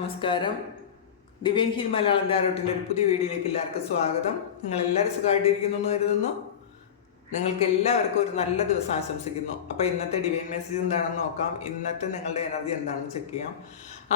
നമസ്കാരം. Divine heal Malayalam ടാരോട്ടിൻ്റെ ഒരു പുതിയ വീഡിയോയിലേക്ക് എല്ലാവർക്കും സ്വാഗതം. നിങ്ങളെല്ലാവരും സുഖമായിട്ടിരിക്കുന്നു എന്ന് കരുതുന്നു. നിങ്ങൾക്ക് എല്ലാവർക്കും ഒരു നല്ല ദിവസം ആശംസിക്കുന്നു. അപ്പോൾ ഇന്നത്തെ ഡിവൈൻ മെസ്സേജ് എന്താണെന്ന് നോക്കാം. ഇന്നത്തെ നിങ്ങളുടെ എനർജി എന്താണെന്ന് ചെക്ക് ചെയ്യാം.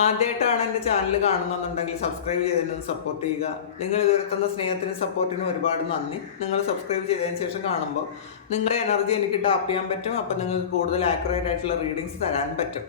ആദ്യമായിട്ടാണ് എൻ്റെ ചാനൽ കാണുന്നതെന്നുണ്ടെങ്കിൽ സബ്സ്ക്രൈബ് ചെയ്തതിനൊന്ന് സപ്പോർട്ട് ചെയ്യുക. നിങ്ങൾ ഉയർത്തുന്ന സ്നേഹത്തിനും സപ്പോർട്ടിനും ഒരുപാട് നന്ദി. നിങ്ങൾ സബ്സ്ക്രൈബ് ചെയ്തതിന് ശേഷം കാണുമ്പോൾ നിങ്ങളുടെ എനർജി എനിക്ക് ടാപ്പ് ചെയ്യാൻ പറ്റും. അപ്പോൾ നിങ്ങൾക്ക് കൂടുതൽ ആക്യുറേറ്റ് ആയിട്ടുള്ള റീഡിങ്സ് തരാൻ പറ്റും.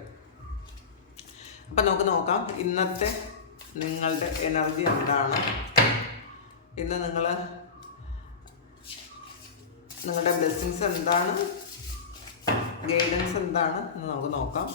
അപ്പം നമുക്ക് നോക്കാം ഇന്നത്തെ നിങ്ങളുടെ എനർജി എന്താണ്. ഇന്ന് നിങ്ങളുടെ ബ്ലെസ്സിങ്സ് എന്താണ്, ഗൈഡൻസ് എന്താണ് എന്ന് നമുക്ക് നോക്കാം.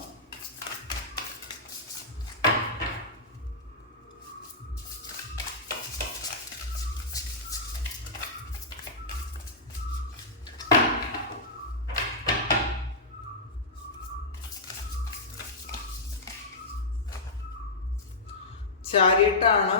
ചാരിയട്ടാണ്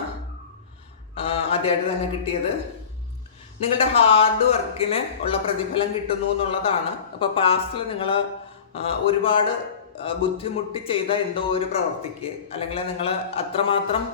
ആദ്യമായിട്ട് തന്നെ കിട്ടിയത്. നിങ്ങളുടെ ഹാർഡ് വർക്കിന് ഉള്ള പ്രതിഫലം കിട്ടുന്നു എന്നുള്ളതാണ്. അപ്പോൾ പാസ്റ്റിൽ നിങ്ങൾ ഒരുപാട് ബുദ്ധിമുട്ടി ചെയ്ത എന്തോ ഒരു പ്രവൃത്തിക്ക്, അല്ലെങ്കിൽ നിങ്ങൾ അത്രമാത്രം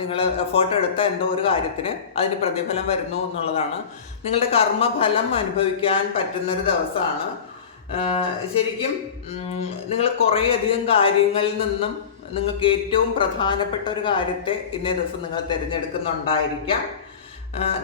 നിങ്ങൾ എഫേർട്ട് എടുത്ത എന്തോ ഒരു കാര്യത്തിന് അതിന് പ്രതിഫലം വരുന്നു എന്നുള്ളതാണ്. നിങ്ങളുടെ കർമ്മഫലം അനുഭവിക്കാൻ പറ്റുന്നൊരു ദിവസമാണ്. ശരിക്കും നിങ്ങൾ കുറേയധികം കാര്യങ്ങളിൽ നിന്നും നിങ്ങൾക്ക് ഏറ്റവും പ്രധാനപ്പെട്ട ഒരു കാര്യത്തെ ഇന്നേ ദിവസം നിങ്ങൾ തിരഞ്ഞെടുക്കുന്നുണ്ടായിരിക്കാം.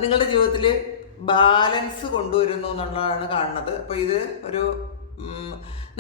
നിങ്ങളുടെ ജീവിതത്തിൽ ബാലൻസ് കൊണ്ടുവരുന്നു എന്നുള്ളതാണ് കാണുന്നത്. അപ്പോൾ ഇത് ഒരു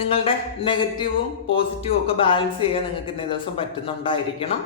നിങ്ങളുടെ നെഗറ്റീവും പോസിറ്റീവും ഒക്കെ ബാലൻസ് ചെയ്യാൻ നിങ്ങൾക്ക് ഇന്നേ ദിവസം പറ്റുന്നുണ്ടായിരിക്കണം.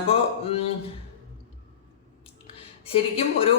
അപ്പോൾ ശരിക്കും ഒരു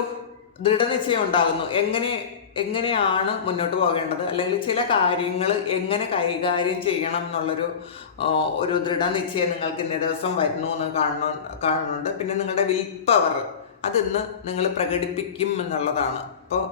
ദൃഢനിശ്ചയം ഉണ്ടാകുന്നു എങ്ങനെയാണ് മുന്നോട്ട് പോകേണ്ടത്, അല്ലെങ്കിൽ ചില കാര്യങ്ങൾ എങ്ങനെ കൈകാര്യം ചെയ്യണം എന്നുള്ളൊരു ദൃഢനിശ്ചയം നിങ്ങൾക്ക് ഇന്നേ ദിവസം വരുന്നു എന്ന് കാണുന്നുണ്ട്. പിന്നെ നിങ്ങളുടെ വിൽ പവർ അതിന്ന് നിങ്ങൾ പ്രകടിപ്പിക്കും എന്നുള്ളതാണ്. അപ്പോൾ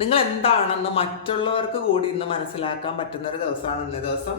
നിങ്ങൾ എന്താണെന്ന് മറ്റുള്ളവർക്ക് കൂടി ഇന്ന് മനസ്സിലാക്കാൻ പറ്റുന്നൊരു ദിവസമാണ് ഇന്നേ ദിവസം.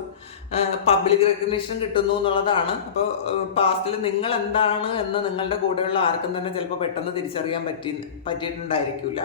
പബ്ലിക് റെക്കഗ്നീഷൻ കിട്ടുന്നു എന്നുള്ളതാണ്. അപ്പോൾ പാസ്റ്റിൽ നിങ്ങൾ എന്താണ് എന്ന് നിങ്ങളുടെ കൂടെയുള്ള ആർക്കും തന്നെ ചിലപ്പോൾ പെട്ടെന്ന് തിരിച്ചറിയാൻ പറ്റിയിട്ടുണ്ടായിരിക്കില്ല.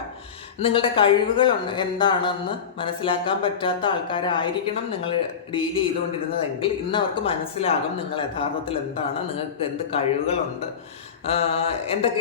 നിങ്ങളുടെ കഴിവുകൾ എന്താണെന്ന് മനസ്സിലാക്കാൻ പറ്റാത്ത ആൾക്കാരായിരിക്കണം നിങ്ങൾ ഡീൽ ചെയ്തുകൊണ്ടിരുന്നതെങ്കിൽ ഇന്ന് അവർക്ക് മനസ്സിലാകും നിങ്ങൾ യഥാർത്ഥത്തിൽ എന്താണ്, നിങ്ങൾക്ക് എന്ത് കഴിവുകളുണ്ട്,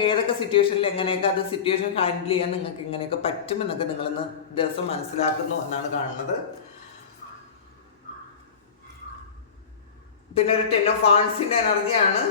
ഏതൊക്കെ സിറ്റുവേഷനിൽ എങ്ങനെയൊക്കെ അത് സിറ്റുവേഷൻ ഹാൻഡിൽ ചെയ്യാൻ നിങ്ങൾക്ക് എങ്ങനെയൊക്കെ പറ്റുമെന്നൊക്കെ നിങ്ങളിന്ന് ദിവസം മനസ്സിലാക്കുന്നു എന്നാണ് കാണുന്നത്. പിന്നെ ഒരു 10 ഓഫ് വാൻസിൻ്റെ എനർജിയാണ്.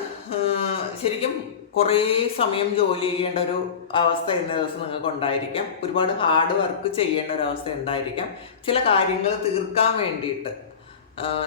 ശരിക്കും കുറേ സമയം ജോലി ചെയ്യേണ്ട ഒരു അവസ്ഥ ഇന്ന ദിവസം നിങ്ങൾക്ക് ഉണ്ടായിരിക്കാം. ഒരുപാട് ഹാർഡ് വർക്ക് ചെയ്യേണ്ട ഒരു അവസ്ഥ ഉണ്ടായിരിക്കാം. ചില കാര്യങ്ങൾ തീർക്കാൻ വേണ്ടിയിട്ട്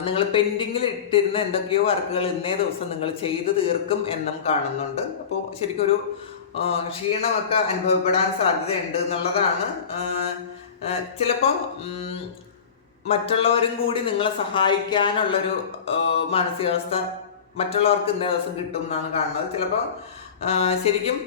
നിങ്ങൾ പെൻഡിങ്ങിൽ ഇട്ടിരുന്ന എന്തൊക്കെയോ വർക്കുകൾ ഇന്നേ ദിവസം നിങ്ങൾ ചെയ്ത് തീർക്കും എന്നും കാണുന്നുണ്ട്. അപ്പോൾ ശരിക്കും ഒരു ക്ഷീണമൊക്കെ അനുഭവപ്പെടാൻ സാധ്യതയുണ്ട് എന്നുള്ളതാണ്. ചിലപ്പോൾ മറ്റുള്ളവരും കൂടി നിങ്ങളെ സഹായിക്കാനുള്ളൊരു മാനസികാവസ്ഥ മറ്റുള്ളവർക്ക് ഇന്നേ ദിവസം കിട്ടും എന്നാണ് കാണുന്നത്. ചിലപ്പോൾ ശരിക്കും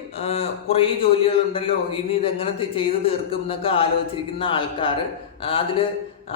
കുറേ ജോലികളുണ്ടല്ലോ, ഇനി ഇതെങ്ങനെ ചെയ്ത് തീർക്കും എന്നൊക്കെ ആലോചിച്ചിരിക്കുന്ന ആൾക്കാർ അതിൽ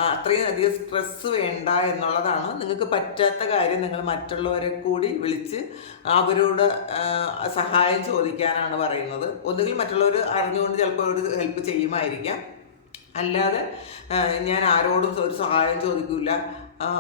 അത്രയും അധികം സ്ട്രെസ്സ് വേണ്ട എന്നുള്ളതാണ്. നിങ്ങൾക്ക് പറ്റാത്ത കാര്യം നിങ്ങൾ മറ്റുള്ളവരെ കൂടി വിളിച്ച് അവരോട് സഹായം ചോദിക്കാനാണ് പറയുന്നത്. ഒന്നുകിൽ മറ്റുള്ളവർ അറിഞ്ഞുകൊണ്ട് ചിലപ്പോൾ ഒരു ഹെൽപ്പ് ചെയ്യുമായിരിക്കാം. അല്ലാതെ ഞാൻ ആരോടും ഒരു സഹായം ചോദിക്കില്ല,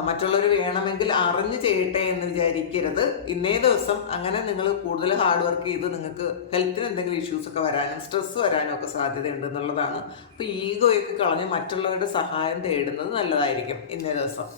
മറ്റുള്ളവർ വേണമെങ്കിൽ അറിഞ്ഞ് ചെയ്യട്ടെ എന്ന് വിചാരിക്കരുത്. ഇന്നേ ദിവസം അങ്ങനെ നിങ്ങൾ കൂടുതൽ ഹാർഡ് വർക്ക് ചെയ്ത് നിങ്ങൾക്ക് ഹെൽത്തിന് എന്തെങ്കിലും ഇഷ്യൂസൊക്കെ വരാനും സ്ട്രെസ്സ് വരാനും ഒക്കെ സാധ്യതയുണ്ട് എന്നുള്ളതാണ്. അപ്പോൾ ഈഗോയൊക്കെ കളഞ്ഞ് മറ്റുള്ളവരുടെ സഹായം തേടുന്നത് നല്ലതായിരിക്കും ഇന്നേ ദിവസം.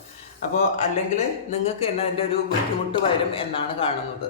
അപ്പോൾ അല്ലെങ്കിൽ നിങ്ങൾക്ക് തന്നെ അതിൻ്റെ ഒരു ബുദ്ധിമുട്ട് വരും എന്നാണ് കാണുന്നത്.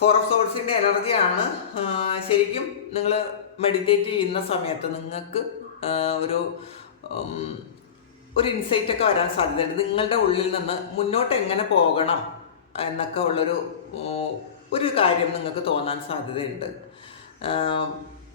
4 ഓഫ് സോർഡ്സിൻ്റെ എനർജിയാണ്. ശരിക്കും നിങ്ങൾ മെഡിറ്റേറ്റ് ചെയ്യുന്ന സമയത്ത് നിങ്ങൾക്ക് ഒരു ഇൻസൈറ്റൊക്കെ വരാൻ സാധ്യതയുണ്ട്. നിങ്ങളുടെ ഉള്ളിൽ നിന്ന് മുന്നോട്ട് എങ്ങനെ പോകണം എന്നൊക്കെ ഒരു കാര്യം നിങ്ങൾക്ക് തോന്നാൻ സാധ്യതയുണ്ട്.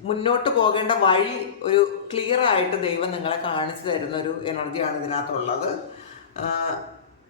മുന്നോട്ട് പോകേണ്ട വഴി ഒരു ക്ലിയറായിട്ട് ദൈവം നിങ്ങളെ കാണിച്ചു തരുന്നൊരു എനർജിയാണ് ഇതിനകത്തുള്ളത്.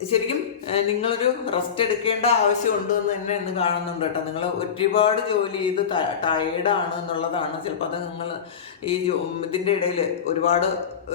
ശരിക്കും നിങ്ങളൊരു റെസ്റ്റ് എടുക്കേണ്ട ആവശ്യമുണ്ട് എന്ന് തന്നെ ഇന്ന് കാണുന്നുണ്ട് കേട്ടോ. നിങ്ങൾ ഒരുപാട് ജോലി ചെയ്ത് ടയേർഡാണ് എന്നുള്ളതാണ്. ചിലപ്പോൾ അത് നിങ്ങൾ ഇതിൻ്റെ ഇടയിൽ ഒരുപാട്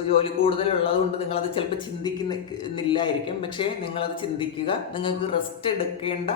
ജോലി കൂടുതലുള്ളത് കൊണ്ട് നിങ്ങളത് ചിലപ്പോൾ ചിന്തിക്കുന്നില്ലായിരിക്കും. പക്ഷേ നിങ്ങളത് ചിന്തിക്കുക, നിങ്ങൾക്ക് റെസ്റ്റ് എടുക്കേണ്ട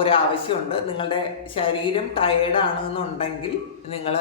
ഒരാവശ്യമുണ്ട്. നിങ്ങളുടെ ശരീരം ടയേർഡാണ് എന്നുണ്ടെങ്കിൽ നിങ്ങൾ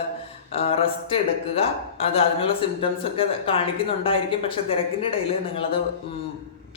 റെസ്റ്റ് എടുക്കുക. അതിനുള്ള സിംറ്റംസ് ഒക്കെ കാണിക്കുന്നുണ്ടായിരിക്കും. പക്ഷെ തിരക്കിൻ്റെ ഇടയിൽ നിങ്ങളത്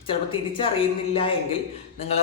ചിലപ്പോൾ തിരിച്ചറിയുന്നില്ല എങ്കിൽ നിങ്ങൾ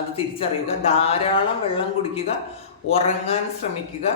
അത് തിരിച്ചറിയുക. ധാരാളം വെള്ളം കുടിക്കുക, ഉറങ്ങാൻ ശ്രമിക്കുക,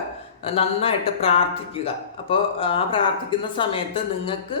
നന്നായിട്ട് പ്രാർത്ഥിക്കുക. അപ്പോൾ ആ പ്രാർത്ഥിക്കുന്ന സമയത്ത് നിങ്ങൾക്ക്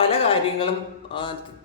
പല കാര്യങ്ങളും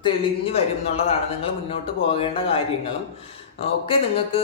തെളിഞ്ഞു വരും എന്നുള്ളതാണ്. നിങ്ങൾ മുന്നോട്ട് പോകേണ്ട കാര്യങ്ങളും ഒക്കെ നിങ്ങൾക്ക്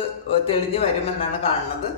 തെളിഞ്ഞു വരുമെന്നാണ് കാണുന്നത്.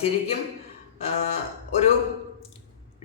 ശരിക്കും ഒരു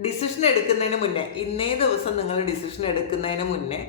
ഡിസിഷൻ എടുക്കുന്നതിന് മുന്നേ, ഇന്നേ ദിവസം നിങ്ങൾ ഡിസിഷൻ എടുക്കുന്നതിന് മുന്നേ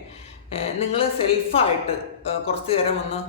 നിങ്ങൾ സെൽഫായിട്ട് കുറച്ച് നേരം ഒന്ന്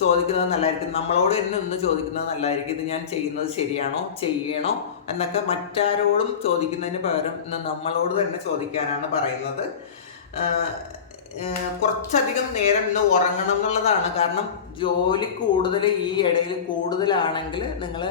ചോദിക്കുന്നത് നല്ലതായിരിക്കും. നമ്മളോട് തന്നെ ഒന്ന് ചോദിക്കുന്നത് നല്ലതായിരിക്കും. ഇത് ഞാൻ ചെയ്യുന്നത് ശരിയാണോ, ചെയ്യണോ എന്നൊക്കെ മറ്റാരോടും ചോദിക്കുന്നതിന് പകരം ഇന്ന് നമ്മളോട് തന്നെ ചോദിക്കാനാണ് പറയുന്നത്. കുറച്ചധികം നേരം ഇന്ന് ഉറങ്ങണം എന്നുള്ളതാണ്. കാരണം ജോലി കൂടുതൽ ഈ ഇടയിൽ കൂടുതലാണെങ്കിൽ നിങ്ങൾ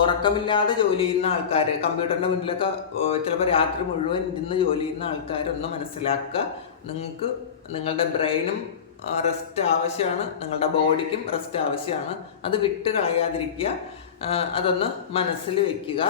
ഉറക്കമില്ലാതെ ജോലി ചെയ്യുന്ന ആൾക്കാർ, കമ്പ്യൂട്ടറിൻ്റെ മുന്നിലൊക്കെ ചിലപ്പോൾ രാത്രി മുഴുവൻ ഇരുന്ന് ജോലി ചെയ്യുന്ന ആൾക്കാരൊന്ന് മനസ്സിലാക്കുക. നിങ്ങൾക്ക് നിങ്ങളുടെ ബ്രെയിനും റെസ്റ്റ് ആവശ്യമാണ്, നിങ്ങളുടെ ബോഡിക്കും റെസ്റ്റ് ആവശ്യമാണ്. അത് വിട്ട് കളയാതിരിക്കുക, അതൊന്ന് മനസ്സിൽ വയ്ക്കുക.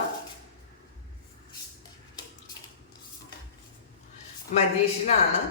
മജീഷ്യനാണ്.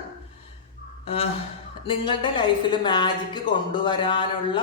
നിങ്ങളുടെ ലൈഫിൽ മാജിക്ക് കൊണ്ടുവരാനുള്ള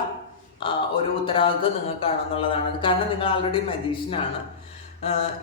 ഒരു ഉത്തരവാദിത്വം നിങ്ങൾക്കാണെന്നുള്ളതാണ്. കാരണം നിങ്ങൾ ആൾറെഡി മജീഷ്യനാണ്.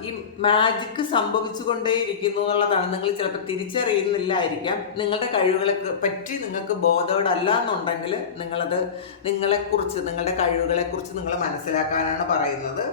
ഈ മാജിക്ക് സംഭവിച്ചു കൊണ്ടേയിരിക്കുന്നു എന്നുള്ളതാണ്. നിങ്ങൾ ചിലപ്പോൾ തിരിച്ചറിയുന്നില്ലായിരിക്കാം. നിങ്ങളുടെ കഴിവുകളെ പറ്റി നിങ്ങൾക്ക് ബോധവടല്ല എന്നുണ്ടെങ്കിൽ നിങ്ങളത് നിങ്ങളെക്കുറിച്ച്, നിങ്ങളുടെ കഴിവുകളെക്കുറിച്ച് നിങ്ങൾ മനസ്സിലാക്കാനാണ് പറയുന്നത്.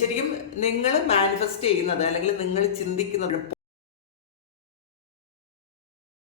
ശരിക്കും നിങ്ങൾ മാനിഫെസ്റ്റ് ചെയ്യുന്നത് അല്ലെങ്കിൽ നിങ്ങൾ ചിന്തിക്കുന്നത്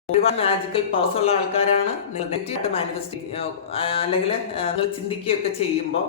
ഒരുപാട് മാജിക്കൽ പവേഴ്സ് ഉള്ള ആൾക്കാരാണ്. നിങ്ങൾ നെഗറ്റീവായിട്ട് മാനിഫെസ്റ്റ് അല്ലെങ്കിൽ നിങ്ങൾ ചിന്തിക്കുകയൊക്കെ ചെയ്യുമ്പോൾ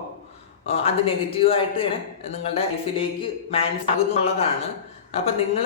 അത് നെഗറ്റീവായിട്ട് തന്നെ നിങ്ങളുടെ ലൈഫിലേക്ക് മാനിഫെസ്റ്റ് ആകുന്നുള്ളതാണ്. അപ്പം നിങ്ങൾ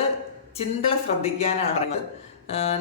ചിന്തകൾ ശ്രദ്ധിക്കാനാണ് പറയുന്നത്.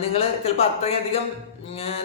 നിങ്ങൾ ചിലപ്പോൾ അത്രയധികം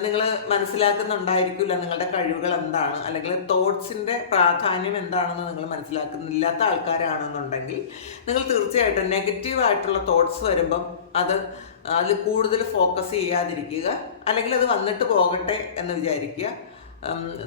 നിങ്ങൾ മനസ്സിലാക്കുന്നുണ്ടായിരിക്കില്ല നിങ്ങളുടെ കഴിവുകൾ എന്താണ്, അല്ലെങ്കിൽ തോട്ട്സിൻ്റെ പ്രാധാന്യം എന്താണെന്ന് നിങ്ങൾ മനസ്സിലാക്കുന്നില്ലാത്ത ആൾക്കാരാണെന്നുണ്ടെങ്കിൽ നിങ്ങൾ തീർച്ചയായിട്ടും നെഗറ്റീവായിട്ടുള്ള തോട്ട്സ് വരുമ്പം അതിൽ കൂടുതൽ ഫോക്കസ് ചെയ്യാതിരിക്കുക, അല്ലെങ്കിൽ അത് വന്നിട്ട് പോകട്ടെ എന്ന് വിചാരിക്കുക.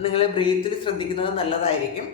നിങ്ങൾ ബ്രീത്തിൽ ശ്രദ്ധിക്കുന്നത് നല്ലതായിരിക്കും.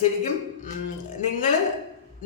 ശരിക്കും നിങ്ങൾ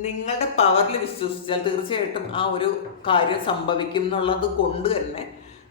നിങ്ങളുടെ പവറിൽ വിശ്വസിച്ചാൽ തീർച്ചയായിട്ടും ആ ഒരു കാര്യം സംഭവിക്കും എന്നുള്ളത് കൊണ്ട് തന്നെ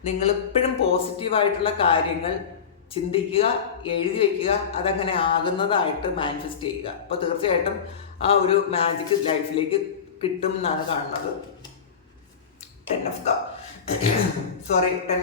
നിങ്ങളെപ്പോഴും പോസിറ്റീവായിട്ടുള്ള കാര്യങ്ങൾ ചിന്തിക്കുക, എഴുതി വയ്ക്കുക, അതങ്ങനെ ആകുന്നതായിട്ട് മാനിഫെസ്റ്റ് ചെയ്യുക. അപ്പോൾ തീർച്ചയായിട്ടും ആ ഒരു മാജിക് ലൈഫിലേക്ക് കിട്ടും എന്നാണ് കാണുന്നത്. 10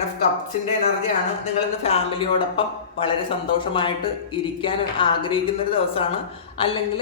of കപ്സിൻ്റെ എനർജിയാണ്. നിങ്ങളിന്ന് ഫാമിലിയോടൊപ്പം വളരെ സന്തോഷമായിട്ട് ഇരിക്കാൻ ആഗ്രഹിക്കുന്നൊരു ദിവസമാണ്. അല്ലെങ്കിൽ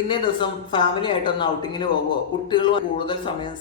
ഇന്നേ ദിവസം ഫാമിലി ആയിട്ടൊന്ന് ഔട്ടിങ്ങിന് പോകുമോ, കുട്ടികളുമായി കൂടുതൽ സമയം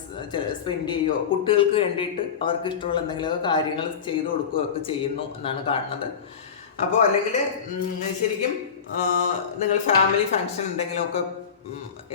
സ്പെൻഡ് ചെയ്യുമോ, കുട്ടികൾക്ക് വേണ്ടിയിട്ട് അവർക്ക് ഇഷ്ടമുള്ള എന്തെങ്കിലുമൊക്കെ കാര്യങ്ങൾ ചെയ്തു കൊടുക്കുകയൊക്കെ ചെയ്യുന്നു എന്നാണ് കാണുന്നത്. അപ്പോൾ അല്ലെങ്കിൽ ശരിക്കും നിങ്ങൾ ഫാമിലി ഫങ്ഷൻ എന്തെങ്കിലുമൊക്കെ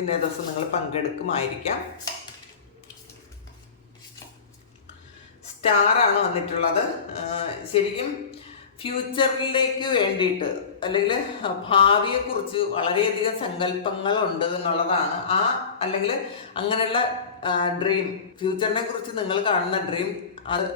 ഇന്നേ ദിവസം നിങ്ങൾ പങ്കെടുക്കുമായിരിക്കാം. സ്റ്റാറാണ് വന്നിട്ടുള്ളത്. ശരിക്കും ഫ്യൂച്ചറിലേക്ക് വേണ്ടിയിട്ട് അല്ലെങ്കിൽ ഭാവിയെക്കുറിച്ച് വളരെയധികം സങ്കല്പങ്ങളുണ്ട് എന്നുള്ളതാണ്. അല്ലെങ്കിൽ അങ്ങനെയുള്ള ഡ്രീം, ഫ്യൂച്ചറിനെ കുറിച്ച് നിങ്ങൾ കാണുന്ന ഡ്രീം അത്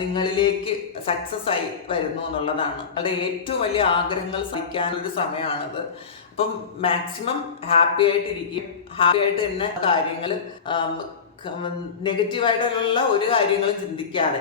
നിങ്ങളിലേക്ക് സക്സസ് ആയി വരുന്നു എന്നുള്ളതാണ്. നിങ്ങളുടെ ഏറ്റവും വലിയ ആഗ്രഹങ്ങൾ സാധിക്കാനൊരു സമയമാണത്. അപ്പം മാക്സിമം ഹാപ്പി ആയിട്ടിരിക്കും. ഹാപ്പി ആയിട്ട് തന്നെ കാര്യങ്ങൾ നെഗറ്റീവായിട്ടുള്ള ഒരു കാര്യങ്ങളും ചിന്തിക്കാതെ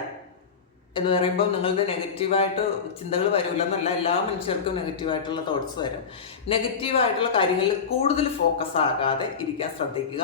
എന്ന് പറയുമ്പോൾ നിങ്ങളുടെ നെഗറ്റീവായിട്ട് ചിന്തകൾ വരില്ലെന്നല്ല, എല്ലാ മനുഷ്യർക്കും നെഗറ്റീവായിട്ടുള്ള തോട്ട്സ് വരും. നെഗറ്റീവായിട്ടുള്ള കാര്യങ്ങളിൽ കൂടുതൽ ഫോക്കസ് ആകാതെ ഇരിക്കാൻ ശ്രദ്ധിക്കുക.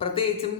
പ്രത്യേകിച്ചും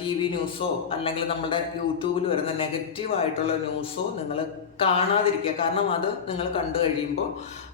TV ന്യൂസോ അല്ലെങ്കിൽ നമ്മുടെ യൂട്യൂബിൽ വരുന്ന നെഗറ്റീവായിട്ടുള്ള ന്യൂസോ നിങ്ങൾ കാണാതിരിക്കുക. കാരണം അത് നിങ്ങൾ കണ്ടു കഴിയുമ്പോൾ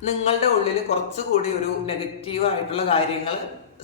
നിങ്ങളുടെ ഉള്ളിൽ കുറച്ചുകൂടി ഒരു നെഗറ്റീവായിട്ടുള്ള കാര്യങ്ങൾ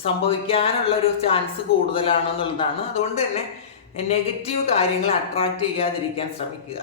സംഭവിക്കാനുള്ളൊരു ചാൻസ് കൂടുതലാണെന്നുള്ളതാണ്. അതുകൊണ്ട് തന്നെ നെഗറ്റീവ് കാര്യങ്ങൾ അട്രാക്റ്റ് ചെയ്യാതിരിക്കാൻ ശ്രമിക്കുക.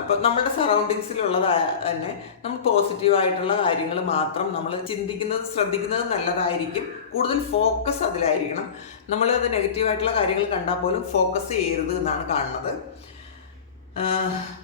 അപ്പം നമ്മുടെ സറൗണ്ടിങ്സിലുള്ളത് തന്നെ നമ്മൾ പോസിറ്റീവായിട്ടുള്ള കാര്യങ്ങൾ മാത്രം നമ്മൾ ചിന്തിക്കുന്നത് ശ്രദ്ധിക്കുന്നത് നല്ലതായിരിക്കും. കൂടുതൽ ഫോക്കസ് അതിലായിരിക്കണം. നമ്മളത് നെഗറ്റീവായിട്ടുള്ള കാര്യങ്ങൾ കണ്ടാൽ പോലും ഫോക്കസ് ചെയ്യരുത് എന്നാണ് കാണുന്നത്.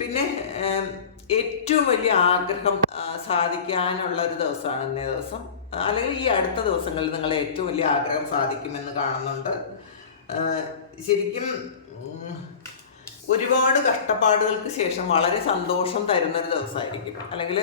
പിന്നെ ഏറ്റവും വലിയ ആഗ്രഹം സാധിക്കാനുള്ള ഒരു ദിവസമാണ് ഇന്നേ ദിവസം, അല്ലെങ്കിൽ ഈ അടുത്ത ദിവസങ്ങളിൽ നിങ്ങളെ ഏറ്റവും വലിയ ആഗ്രഹം സാധിക്കുമെന്ന് കാണുന്നുണ്ട്. ശരിക്കും ഒരുപാട് കഷ്ടപ്പാടുകൾക്ക് ശേഷം വളരെ സന്തോഷം തരുന്നൊരു ദിവസമായിരിക്കും. അല്ലെങ്കിൽ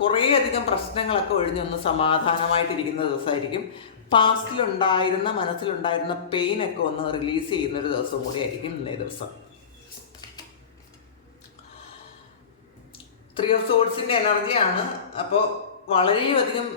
കുറേയധികം പ്രശ്നങ്ങളൊക്കെ ഒഴിഞ്ഞൊന്ന് സമാധാനമായിട്ടിരിക്കുന്ന ദിവസമായിരിക്കും. പാസ്റ്റിലുണ്ടായിരുന്ന മനസ്സിലുണ്ടായിരുന്ന പെയിനൊക്കെ ഒന്ന് റിലീസ് ചെയ്യുന്നൊരു ദിവസം കൂടിയായിരിക്കും ഇന്നേ ദിവസം. ത്രീ ഓഫ് സോഴ്സിൻ്റെ എനർജിയാണ്. അപ്പോൾ വളരെയധികം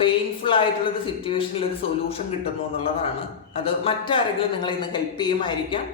പെയിൻഫുൾ ആയിട്ടുള്ളൊരു സിറ്റുവേഷനിൽ ഒരു സൊല്യൂഷൻ കിട്ടുന്നു എന്നുള്ളതാണ്. അത് മറ്റാരെങ്കിലും നിങ്ങളെ ഇന്ന് ഹെൽപ്പ് ചെയ്യുമായിരിക്കാം,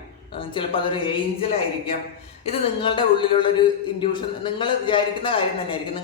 ചിലപ്പോൾ അതൊരു ഏഞ്ചലായിരിക്കാം. ഇത് നിങ്ങളുടെ ഉള്ളിലുള്ളൊരു ഇൻഡ്യൂഷൻ, നിങ്ങൾ വിചാരിക്കുന്ന കാര്യം തന്നെയായിരിക്കും,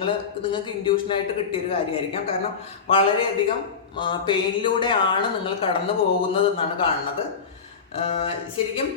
നിങ്ങൾക്ക് ഇൻഡ്യൂഷനായിട്ട് കിട്ടിയൊരു കാര്യമായിരിക്കാം. കാരണം വളരെയധികം പെയിനിലൂടെയാണ് നിങ്ങൾ കടന്നു പോകുന്നത് എന്നാണ് കാണുന്നത്. ശരിക്കും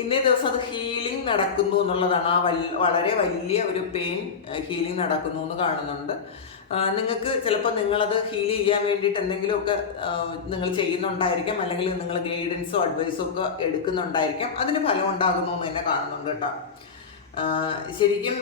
ഇന്നേ ദിവസം അത് ഹീലിംഗ് നടക്കുന്നു എന്നുള്ളതാണ്. ആ വളരെ വലിയ ഒരു പെയിൻ ഹീലിംഗ് നടക്കുന്നു എന്ന് കാണുന്നുണ്ട്. നിങ്ങൾക്ക് ചിലപ്പോൾ നിങ്ങളത് ഹീൽ ചെയ്യാൻ വേണ്ടിയിട്ട് എന്തെങ്കിലുമൊക്കെ നിങ്ങൾ ചെയ്യുന്നുണ്ടായിരിക്കാം, അല്ലെങ്കിൽ നിങ്ങൾ ഗൈഡൻസോ അഡ്വൈസോ ഒക്കെ എടുക്കുന്നുണ്ടായിരിക്കാം. അതിന് ഫലം ഉണ്ടാകുന്നു എന്ന് തന്നെ കാണുന്നുണ്ട് കേട്ടോ. ശരിക്കും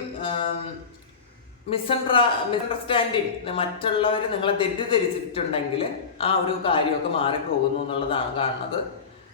മിസ്അണ്ടർസ്റ്റാൻഡിങ്, മറ്റുള്ളവർ നിങ്ങളെ തെറ്റിദ്ധരിച്ചിട്ടുണ്ടെങ്കിൽ ആ ഒരു കാര്യമൊക്കെ മാറിപ്പോകുന്നു എന്നുള്ളതാണ് കാണുന്നത്.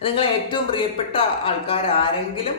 നിങ്ങളെ ഏറ്റവും പ്രിയപ്പെട്ട ആൾക്കാർ ആരെങ്കിലും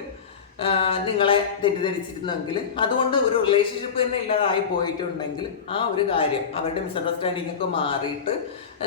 നിങ്ങളെ തെറ്റിദ്ധരിച്ചിരുന്നെങ്കിൽ, അതുകൊണ്ട് ഒരു റിലേഷൻഷിപ്പ് തന്നെ ഇല്ലാതായി പോയിട്ടുണ്ടെങ്കിൽ ആ ഒരു കാര്യം, അവരുടെ മിസ്അണ്ടർസ്റ്റാൻഡിംഗ് ഒക്കെ മാറിയിട്ട്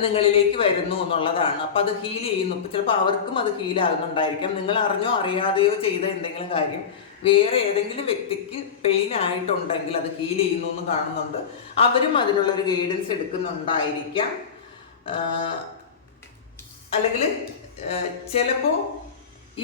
നിങ്ങളിലേക്ക് വരുന്നു എന്നുള്ളതാണ്. അപ്പം അത് ഹീൽ ചെയ്യുന്നു. ഇപ്പം ചിലപ്പോൾ അവർക്കും അത് ഹീലാകുന്നുണ്ടായിരിക്കാം. നിങ്ങൾ അറിഞ്ഞോ അറിയാതെയോ ചെയ്ത എന്തെങ്കിലും കാര്യം വേറെ ഏതെങ്കിലും വ്യക്തിക്ക് പെയിൻ ആയിട്ടുണ്ടെങ്കിൽ അത് ഹീൽ ചെയ്യുന്നു എന്ന് കാണുന്നുണ്ട്. അവരും അതിനുള്ളൊരു ഗൈഡൻസ് എടുക്കുന്നുണ്ടായിരിക്കാം. അല്ലെങ്കിൽ ചിലപ്പോൾ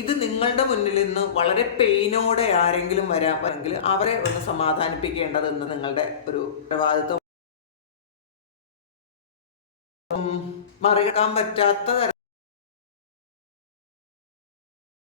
ഇത് നിങ്ങളുടെ മുന്നിൽ നിന്ന് വളരെ പെയിനോടെ ആരെങ്കിലും വരാമെങ്കിൽ അവരെ ഒന്ന് സമാധാനിപ്പിക്കേണ്ടതെന്ന് നിങ്ങളുടെ ഒരു ഉത്തരവാദിത്വം. മറികടക്കാൻ പറ്റാത്ത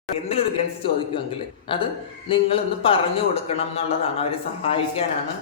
എന്തെങ്കിലും ഒരു ഗൈഡൻസ് ചോദിക്കുമെങ്കിൽ അത് നിങ്ങളൊന്ന് പറഞ്ഞു കൊടുക്കണം എന്നുള്ളതാണ്. അവരെ സഹായിക്കാനാണ്.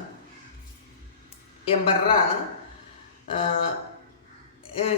എംപററാണ്.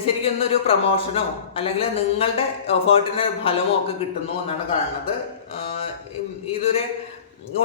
ശരിക്കും ഇന്നൊരു പ്രൊമോഷനോ അല്ലെങ്കിൽ നിങ്ങളുടെ എഫേർട്ടിന് ഫലമോ ഒക്കെ കിട്ടുന്നു എന്നാണ് കാണുന്നത്. ഇതുവരെ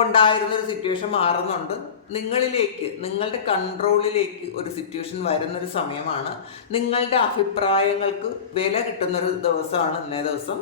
ഉണ്ടായിരുന്നൊരു സിറ്റുവേഷൻ മാറുന്നുണ്ട്. നിങ്ങളിലേക്ക്, നിങ്ങളുടെ കൺട്രോളിലേക്ക് ഒരു സിറ്റുവേഷൻ വരുന്നൊരു സമയമാണ്. നിങ്ങളുടെ അഭിപ്രായങ്ങൾക്ക് വില കിട്ടുന്നൊരു ദിവസമാണ് ഇന്നേ ദിവസം.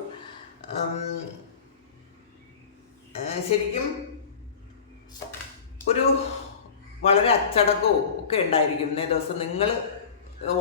ശരിക്കും ഒരു വളരെ അച്ചടക്കവും ഒക്കെ ഉണ്ടായിരിക്കും ഇന്നേ ദിവസം. നിങ്ങൾ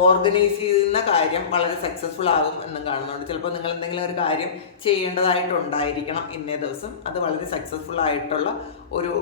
ഓർഗനൈസ് ചെയ്യുന്ന കാര്യം വളരെ സക്സസ്ഫുൾ ആകും എന്നും കാണുന്നുണ്ട്. ചിലപ്പോൾ നിങ്ങൾ എന്തെങ്കിലും ഒരു കാര്യം ചെയ്യേണ്ടതായിട്ടുണ്ടായിരിക്കണം ഇന്നേ ദിവസം. അത് വളരെ സക്സസ്ഫുൾ ആയിട്ടുള്ള ഒരു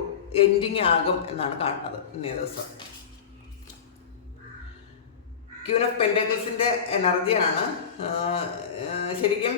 എൻഡിങ് ആകും എന്നാണ് കാണുന്നത് ഇന്നേ ദിവസം. ക്യൂൻ ഓഫ് പെന്റക്കിൾസിൻ്റെ എനർജിയാണ്. ശരിക്കും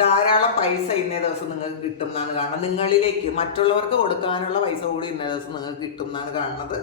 ധാരാളം പൈസ ഇന്നേ ദിവസം നിങ്ങൾക്ക് കിട്ടും എന്നാണ് കാണുന്നത്. നിങ്ങളിലേക്ക് മറ്റുള്ളവർക്ക് കൊടുക്കാനുള്ള പൈസ കൂടി ഇന്നേ ദിവസം നിങ്ങൾക്ക് കിട്ടും എന്നാണ് കാണുന്നത്.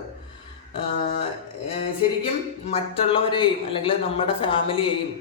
ശരിക്കും മറ്റുള്ളവരെയും അല്ലെങ്കിൽ നമ്മുടെ ഫാമിലിയെയും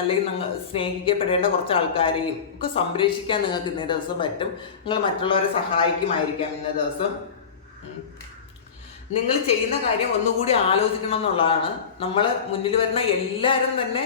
അല്ലെങ്കിൽ സ്നേഹിക്കപ്പെടേണ്ട കുറച്ച് ആൾക്കാരെയും ഒക്കെ സംരക്ഷിക്കാൻ നിങ്ങൾക്ക് ഇന്നേ ദിവസം പറ്റും. നിങ്ങൾ മറ്റുള്ളവരെ സഹായിക്കുമായിരിക്കാം ഇന്നേ ദിവസം. നിങ്ങൾ ചെയ്യുന്ന കാര്യം ഒന്നുകൂടി ആലോചിക്കണം എന്നുള്ളതാണ്. നമ്മൾ മുന്നിൽ വരുന്ന എല്ലാവരും തന്നെ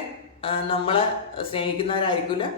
നമ്മളെ സ്നേഹിക്കുന്നവരായിരിക്കില്ല.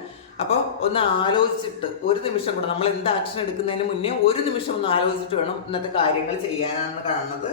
അപ്പോൾ ഒന്ന് ആലോചിച്ചിട്ട് ഒരു നിമിഷം കൂടെ, നമ്മൾ എന്ത് ആക്ഷൻ എടുക്കുന്നതിന് മുന്നേ ഒരു നിമിഷം ഒന്ന് ആലോചിച്ചിട്ട് വേണം ഇന്നത്തെ കാര്യങ്ങൾ ചെയ്യാനാണ് കാണുന്നത്.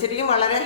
ശരിക്കും വളരെ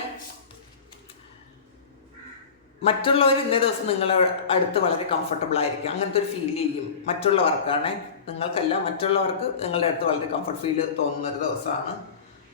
മറ്റുള്ളവർ ഇന്നേ ദിവസം നിങ്ങളെ അടുത്ത് വളരെ കംഫർട്ടബിൾ ആയിരിക്കും. അങ്ങനത്തെ ഒരു ഫീൽ ചെയ്യും മറ്റുള്ളവർക്കാണ്, നിങ്ങൾക്കല്ല. മറ്റുള്ളവർക്ക് നിങ്ങളുടെ അടുത്ത് വളരെ കംഫർട്ട് ഫീൽ തോന്നുന്നൊരു ദിവസമാണ്.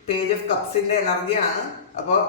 പേജ് ഓഫ് കപ്സിൻ്റെ എനർജിയാണ്. അപ്പോൾ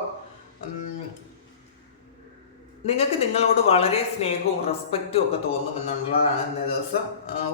നിങ്ങൾക്ക് നിങ്ങളോട് വളരെ സ്നേഹവും റെസ്പെക്റ്റും ഒക്കെ തോന്നുമെന്നുള്ളതാണ് ഇന്നേ ദിവസം.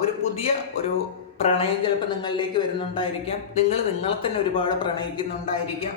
ഒരു പുതിയ ഒരു പ്രണയം ചിലപ്പോൾ നിങ്ങളിലേക്ക് വരുന്നുണ്ടായിരിക്കാം. നിങ്ങൾ നിങ്ങളെ തന്നെ ഒരുപാട് പ്രണയിക്കുന്നുണ്ടായിരിക്കാം.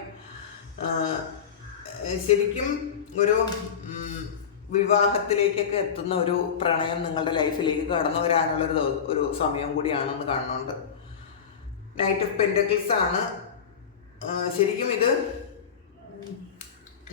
ശരിക്കും ഒരു വിവാഹത്തിലേക്കൊക്കെ എത്തുന്ന ഒരു പ്രണയം നിങ്ങളുടെ ലൈഫിലേക്ക് കടന്നു വരാനുള്ളൊരു ഒരു സമയം കൂടിയാണെന്ന് കാണുന്നുണ്ട്. നൈറ്റ് ഓഫ് പെന്റക്കിൾസ് ആണ്. ശരിക്കും ഇത്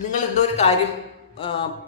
നിങ്ങൾ എന്തോ ഒരു കാര്യം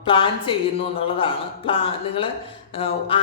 പ്ലാൻ ചെയ്യുന്നു എന്നുള്ളതാണ്. നിങ്ങൾ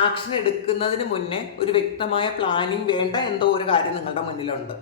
ആക്ഷൻ എടുക്കുന്നതിന് മുന്നേ ഒരു വ്യക്തമായ പ്ലാനിങ് വേണ്ട എന്തോ ഒരു കാര്യം നിങ്ങളുടെ മുന്നിലുണ്ട്.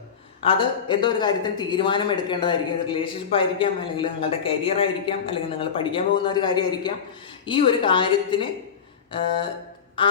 അത് എന്തോ ഒരു കാര്യത്തിന് തീരുമാനം എടുക്കേണ്ടതായിരിക്കും. ഒരു റിലേഷൻഷിപ്പ് ആയിരിക്കാം, അല്ലെങ്കിൽ നിങ്ങളുടെ കരിയർ ആയിരിക്കാം, അല്ലെങ്കിൽ നിങ്ങൾ പഠിക്കാൻ പോകുന്ന ഒരു കാര്യമായിരിക്കാം. ഈ ഒരു കാര്യത്തിന്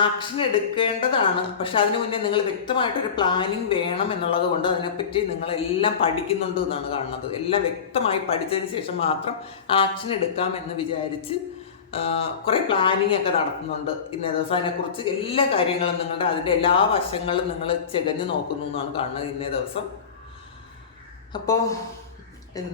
ആക്ഷൻ എടുക്കേണ്ടതാണ്. പക്ഷെ അതിന് മുന്നേ നിങ്ങൾ വ്യക്തമായിട്ടൊരു പ്ലാനിങ് വേണം എന്നുള്ളത് കൊണ്ട് അതിനെപ്പറ്റി നിങ്ങളെല്ലാം പഠിക്കുന്നുണ്ട് എന്നാണ് കാണുന്നത്. എല്ലാം വ്യക്തമായി പഠിച്ചതിന് ശേഷം മാത്രം ആക്ഷൻ എടുക്കാമെന്ന് വിചാരിച്ച് കുറേ പ്ലാനിങ് ഒക്കെ നടത്തുന്നുണ്ട് ഇന്നേ ദിവസം. അതിനെക്കുറിച്ച് എല്ലാ കാര്യങ്ങളും നിങ്ങളുടെ അതിൻ്റെ എല്ലാ വശങ്ങളും നിങ്ങൾ ചെകഞ്ഞ് നോക്കുന്നു എന്നാണ് കാണുന്നത് ഇന്നേ ദിവസം. അപ്പോൾ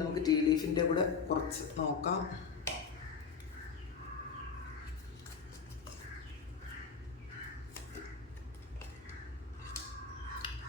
നമുക്ക് ടീ ലീഫിൻ്റെ കൂടെ കുറച്ച് നോക്കാം.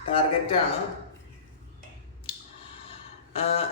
ടാർഗറ്റാണ്.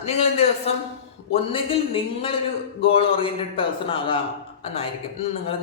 നിങ്ങൾ ഇന്ന ദിവസം ഒന്നുകിൽ നിങ്ങളൊരു ഗോൾ ഓറിയൻറ്റഡ് പേഴ്സൺ ആകാം എന്നായിരിക്കും.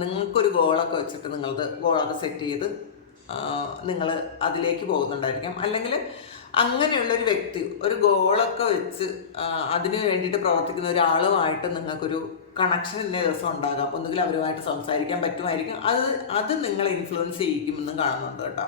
നിങ്ങൾക്കൊരു ഗോളൊക്കെ വെച്ചിട്ട് നിങ്ങളത് ഗോളൊക്കെ സെറ്റ് ചെയ്ത് നിങ്ങൾ അതിലേക്ക് പോകുന്നുണ്ടായിരിക്കും. അല്ലെങ്കിൽ അങ്ങനെയുള്ളൊരു വ്യക്തി ഒരു ഗോളൊക്കെ വെച്ച് അതിന് വേണ്ടിയിട്ട് പ്രവർത്തിക്കുന്ന ഒരാളുമായിട്ട് നിങ്ങൾക്കൊരു കണക്ഷൻ ഇന്ന ദിവസം ഉണ്ടാകാം. ഒന്നുകിൽ അവരുമായിട്ട് സംസാരിക്കാൻ പറ്റുമായിരിക്കും. അത് നിങ്ങളെ ഇൻഫ്ലുവൻസ് ചെയ്യിക്കുമെന്നും കാണുന്നുണ്ട് കേട്ടോ.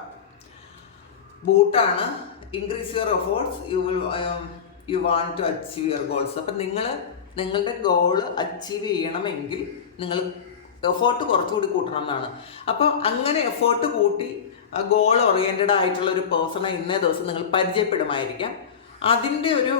ബൂട്ടാണ് increase your efforts you want to achieve your goals. അപ്പം നിങ്ങളുടെ ഗോള് അച്ചീവ് ചെയ്യണമെങ്കിൽ നിങ്ങൾ എഫേർട്ട് കുറച്ചുകൂടി കൂട്ടണം എന്നാണ്. അപ്പോൾ അങ്ങനെ എഫേർട്ട് കൂട്ടി ഗോൾ ഓറിയൻറ്റഡ് ആയിട്ടുള്ള ഒരു പേഴ്സണെ ഇന്നേ ദിവസം നിങ്ങൾ പരിചയപ്പെടുമായിരിക്കാം. അതിൻ്റെ ഒരു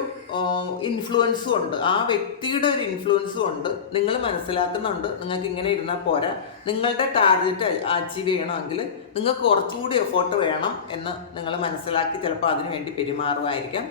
ഇൻഫ്ലുവൻസും ഉണ്ട്, ആ വ്യക്തിയുടെ ഒരു ഇൻഫ്ലുവൻസും ഉണ്ട്. നിങ്ങൾ മനസ്സിലാക്കുന്നുണ്ട് നിങ്ങൾക്ക് ഇങ്ങനെ ഇരുന്നാൽ പോരാ, നിങ്ങളുടെ ടാർഗറ്റ് അച്ചീവ് ചെയ്യണമെങ്കിൽ നിങ്ങൾക്ക് കുറച്ചുകൂടി എഫേർട്ട് വേണം എന്ന് നിങ്ങൾ മനസ്സിലാക്കി ചിലപ്പോൾ അതിനു വേണ്ടി പെരുമാറുമായിരിക്കാം,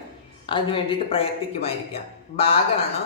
അതിന് വേണ്ടിയിട്ട് പ്രയത്നിക്കുമായിരിക്കാം. ബാഗാണ്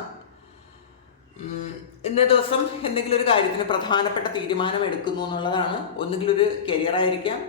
ഇന്നേ ദിവസം എന്തെങ്കിലും ഒരു കാര്യത്തിന് പ്രധാനപ്പെട്ട തീരുമാനം എടുക്കുന്നു എന്നുള്ളതാണ്. ഒന്നുകിൽ ഒരു കരിയറായിരിക്കാം,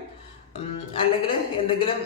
അല്ലെങ്കിൽ എന്തെങ്കിലും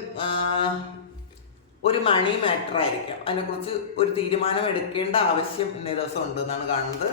ഒരു മണി മാറ്റർ ആയിരിക്കാം. അതിനെക്കുറിച്ച് ഒരു തീരുമാനം എടുക്കേണ്ട ആവശ്യം ഇന്നേ ദിവസം ഉണ്ടെന്നാണ് കാണുന്നത്.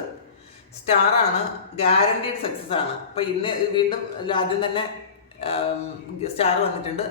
സ്റ്റാറാണ് ഗ്യാരണ്ടീഡ് സക്സസ് ആണ്. അപ്പോൾ ഇന്ന് വീണ്ടും ആദ്യം തന്നെ സ്റ്റാർ വന്നിട്ടുണ്ട്.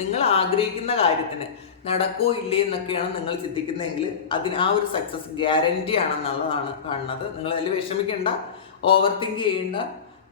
നിങ്ങൾ ആഗ്രഹിക്കുന്ന കാര്യത്തിന് നടക്കോ ഇല്ലേ എന്നൊക്കെയാണ് നിങ്ങൾ ചിന്തിക്കുന്നതെങ്കിൽ ആ ഒരു സക്സസ് ഗ്യാരണ്ടി ആണെന്നുള്ളതാണ് കാണുന്നത്. നിങ്ങൾ അതിൽ വിഷമിക്കേണ്ട, ഓവർ തിങ്ക് ചെയ്യേണ്ട.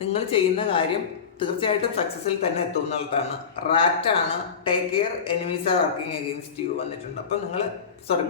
നിങ്ങൾ ചെയ്യുന്ന കാര്യം തീർച്ചയായിട്ടും സക്സസിൽ തന്നെ എത്തും എന്നുള്ളതാണ്. റാറ്റാണ് take care enemies are working against you വന്നിട്ടുണ്ട്. അപ്പോൾ നിങ്ങൾ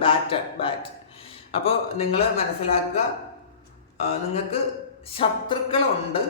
ബാറ്റ് അപ്പോൾ നിങ്ങൾ മനസ്സിലാക്കുക, നിങ്ങൾക്ക് ശത്രുക്കളുണ്ട്,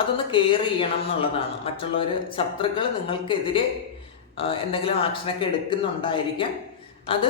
അതൊന്ന് കെയർ ചെയ്യണം എന്നുള്ളതാണ്. മറ്റുള്ളവർ ശത്രുക്കൾ നിങ്ങൾക്കെതിരെ എന്തെങ്കിലും ആക്ഷനൊക്കെ എടുക്കുന്നുണ്ടായിരിക്കാം. അത്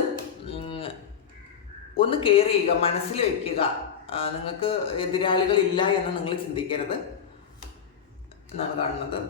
ഒന്ന് കെയർ ചെയ്യുക, മനസ്സിൽ വെക്കുക. നിങ്ങൾക്ക് എതിരാളികളില്ല എന്ന് നിങ്ങൾ ചിന്തിക്കരുത് എന്നാണ് കാണുന്നത്.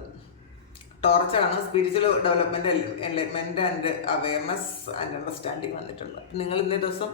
ടോർച്ചാണ് spiritual development, enlightenment and awareness and understanding വന്നിട്ടുണ്ട്. നിങ്ങൾ ഇന്നേ ദിവസം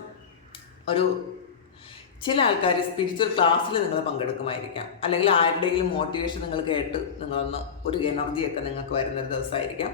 ചില ആൾക്കാർ സ്പിരിച്വൽ ക്ലാസ്സിൽ നിങ്ങൾ പങ്കെടുക്കുമായിരിക്കാം, അല്ലെങ്കിൽ ആരുടെയെങ്കിലും മോട്ടിവേഷൻ നിങ്ങൾ കേട്ട് നിങ്ങളൊന്ന് ഒരു എനർജിയൊക്കെ നിങ്ങൾക്ക് വരുന്നൊരു ദിവസമായിരിക്കാം.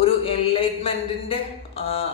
ഒരു എൻലൈറ്റ്മെൻറ്റിൻ്റെ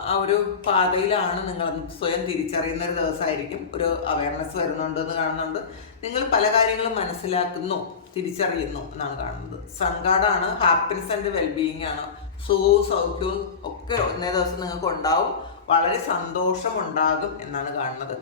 ആ ഒരു പാതയിലാണ് നിങ്ങളൊന്ന് സ്വയം തിരിച്ചറിയുന്ന ഒരു ദിവസമായിരിക്കും. ഒരു അവയർനെസ് വരുന്നുണ്ടെന്ന് കാണുന്നുണ്ട്. നിങ്ങൾ പല കാര്യങ്ങളും മനസ്സിലാക്കുന്നു, തിരിച്ചറിയുന്നു എന്നാണ് കാണുന്നത്. സൺകാർഡാണ് ഹാപ്പിനെസ് ആൻഡ് വെൽബീയിങ് ആണ്. സുഖവും സൗഖ്യവും ഒക്കെ ഇന്നേ ദിവസം നിങ്ങൾക്ക് ഉണ്ടാവും. വളരെ സന്തോഷമുണ്ടാകും എന്നാണ് കാണുന്നത്.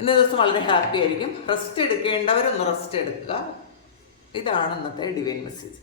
ഇന്നേ ദിവസം വളരെ ഹാപ്പി ആയിരിക്കും. റെസ്റ്റ് എടുക്കേണ്ടവരൊന്ന് റെസ്റ്റ് എടുക്കുക. ഇതാണ് ഇന്നത്തെ ഡിവൈൻ മെസ്സേജ്.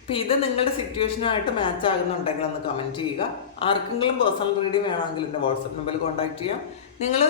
അപ്പോൾ ഇത് നിങ്ങളുടെ സിറ്റുവേഷനുമായിട്ട് മാച്ച് ആകുന്നുണ്ടെങ്കിൽ ഒന്ന് കമൻറ്റ് ചെയ്യുക. ആർക്കെങ്കിലും പേഴ്സണൽ റീഡിങ് വേണമെങ്കിൽ എൻ്റെ വാട്സപ്പ് നമ്പറിൽ കോൺടാക്റ്റ് ചെയ്യാം. നിങ്ങൾ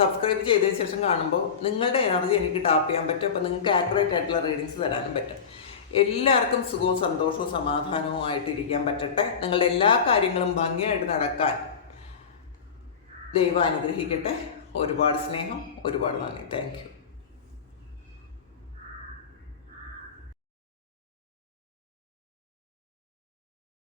സബ്സ്ക്രൈബ് ചെയ്തതിന് ശേഷം കാണുമ്പോൾ നിങ്ങളുടെ എനർജി എനിക്ക് ടാപ്പ് ചെയ്യാൻ പറ്റും. അപ്പോൾ നിങ്ങൾക്ക് ആക്യുറേറ്റ് ആയിട്ടുള്ള റീഡിങ്സ് തരാനും പറ്റും. എല്ലാവർക്കും സുഖവും സന്തോഷവും സമാധാനവും ആയിട്ടിരിക്കാൻ പറ്റട്ടെ. നിങ്ങളുടെ എല്ലാ കാര്യങ്ങളും ഭംഗിയായിട്ട് നടക്കാൻ ദൈവം അനുഗ്രഹിക്കട്ടെ. ഒരുപാട് സ്നേഹം, ഒരുപാട് നന്ദി. Thank you.